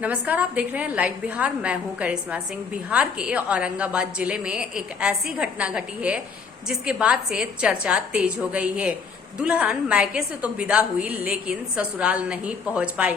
नमस्कार, आप देख रहे हैं लाइव बिहार। मैं हूं करिश्मा सिंह। बिहार के औरंगाबाद जिले में एक ऐसी घटना घटी है जिसके बाद से चर्चा तेज हो गई है। दुल्हन मायके से तो विदा हुई लेकिन ससुराल नहीं पहुंच पाई।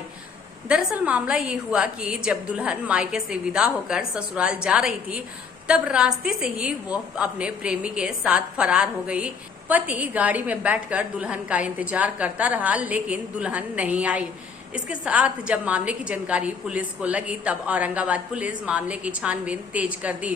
दरअसल मामला ये हुआ कि जब दुल्हन मायके से विदा होकर ससुराल जा रही थी तब रास्ते से ही वो अपने प्रेमी के साथ फरार हो गई। पति गाड़ी में बैठकर दुल्हन का इंतजार करता रहा लेकिन दुल्हन नहीं आई। इसके साथ जब मामले की जानकारी पुलिस को लगी तब औरंगाबाद पुलिस मामले की छानबीन तेज कर दी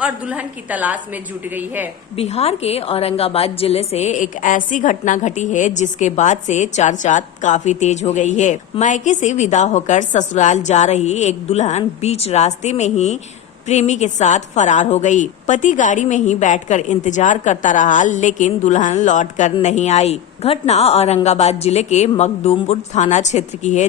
और दुल्हन की तलाश में जुट गई है। बिहार के औरंगाबाद जिले से एक ऐसी घटना घटी है जिसके बाद से चर्चा काफी तेज हो गई है। मायके से विदा होकर ससुराल जा रही एक दुल्हन बीच रास्ते में ही प्रेमी के साथ फरार हो गई। पति गाड़ी में ही बैठकर इंतजार करता रहा लेकिन दुल्हन लौटकर नहीं आई। घटना औरंगाबाद जिले के मखदूमपुर थाना क्षेत्र की है,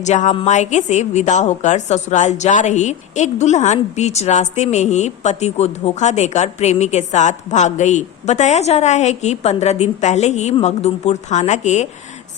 जहां मायके से विदा होकर ससुराल जा रही एक दुल्हन बीच रास्ते में ही पति को धोखा देकर प्रेमी के साथ भाग गई। बताया जा रहा है कि 15 दिन पहले ही मखदूमपुर थाना के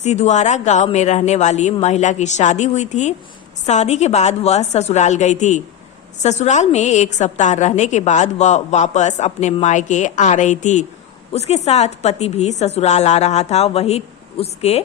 सिदुआरा गाँव में रहने वाली महिला की शादी हुई थी। शादी के बाद वह ससुराल गई थी। ससुराल में एक सप्ताह रहने के बाद वह वापस अपने मायके आ रही थी। उसके साथ पति भी ससुराल आ रहा था। वही उसके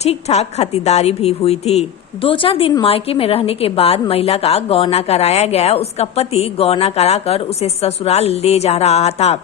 ठीक ठाक खातिरदारी भी हुई थी। 2-4 दिन मायके में रहने के बाद महिला का गौना कराया गया। उसका पति गौना कराकर उसे ससुराल ले जा रहा था।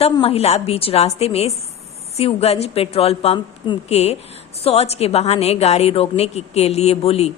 तब महिला बीच रास्ते में शिवगंज पेट्रोल पंप के शौच के बहाने गाड़ी रोकने के लिए बोली।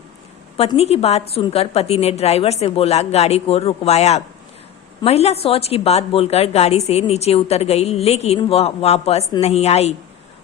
पत्नी की बात सुनकर पति ने ड्राइवर से बोला गाड़ी को रुकवाया। महिला शौच की बात बोलकर गाड़ी से नीचे उतर गई लेकिन वह वापस नहीं आई।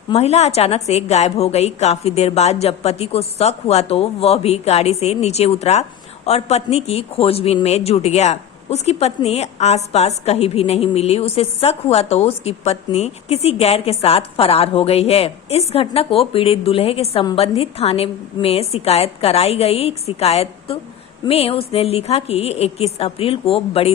महिला अचानक से गायब हो गई। काफी देर बाद जब पति को शक हुआ तो वह भी गाड़ी से नीचे उतरा और पत्नी की खोजबीन में जुट गया। उसकी पत्नी आसपास कहीं भी नहीं मिली। उसे शक हुआ तो उसकी पत्नी किसी गैर के साथ फरार हो गई है। इस घटना को पीड़ित दूल्हे के संबंधित थाने में शिकायत कराई गई। शिकायत में उसने लिखा कि 21 अप्रैल को बड़ी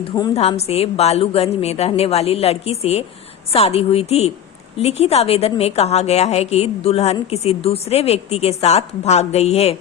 धूमधाम से बालूगंज में रहने वाली लड़की से शादी हुई थी। लिखित आवेदन में कहा गया है कि दुल्हन किसी दूसरे व्यक्ति के साथ भाग गई है।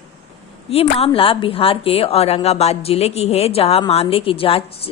ये मामला बिहार के औरंगाबाद जिले की है, जहां मामले की जांच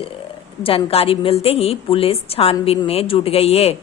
जानकारी मिलते ही पुलिस छानबीन में जुट गई है।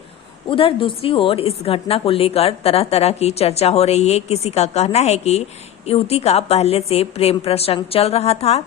उधर दूसरी ओर इस घटना को लेकर तरह तरह की चर्चा हो रही है। किसी का कहना है कि युवती का पहले से प्रेम प्रसंग चल रहा था,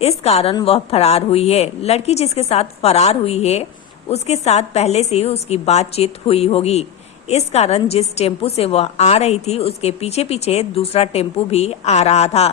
इस कारण वह फरार हुई है। लड़की जिसके साथ फरार हुई है उसके साथ पहले से ही उसकी बातचीत हुई होगी। इस कारण जिस टेम्पू से वह आ रही थी उसके पीछे पीछे दूसरा टेम्पू भी आ रहा था।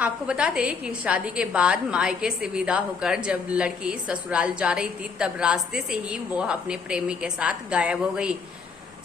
आपको बता दें कि शादी के बाद मायके से विदा होकर जब लड़की ससुराल जा रही थी तब रास्ते से ही वो अपने प्रेमी के साथ गायब हो गई।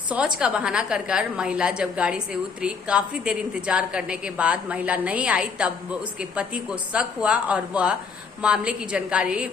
शौच का बहाना कर महिला जब गाड़ी से उतरी, काफी देर इंतजार करने के बाद महिला नहीं आई। तब उसके पति को शक हुआ और वह मामले की जानकारी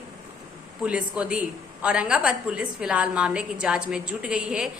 पुलिस को दी। औरंगाबाद पुलिस फिलहाल मामले की जांच में जुट गई है।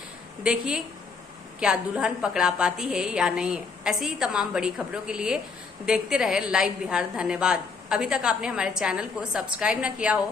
देखिए क्या दुल्हन पकड़ा पाती है या नहीं। ऐसी ही तमाम बड़ी खबरों के लिए देखते रहे लाइव बिहार। धन्यवाद। अभी तक आपने हमारे चैनल को सब्सक्राइब न किया हो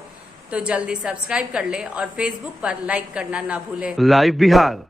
तो जल्दी सब्सक्राइब कर ले और फेसबुक पर लाइक करना ना भूले। लाइव बिहार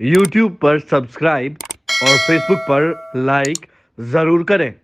यूट्यूब पर सब्सक्राइब और फेसबुक पर लाइक जरूर करें।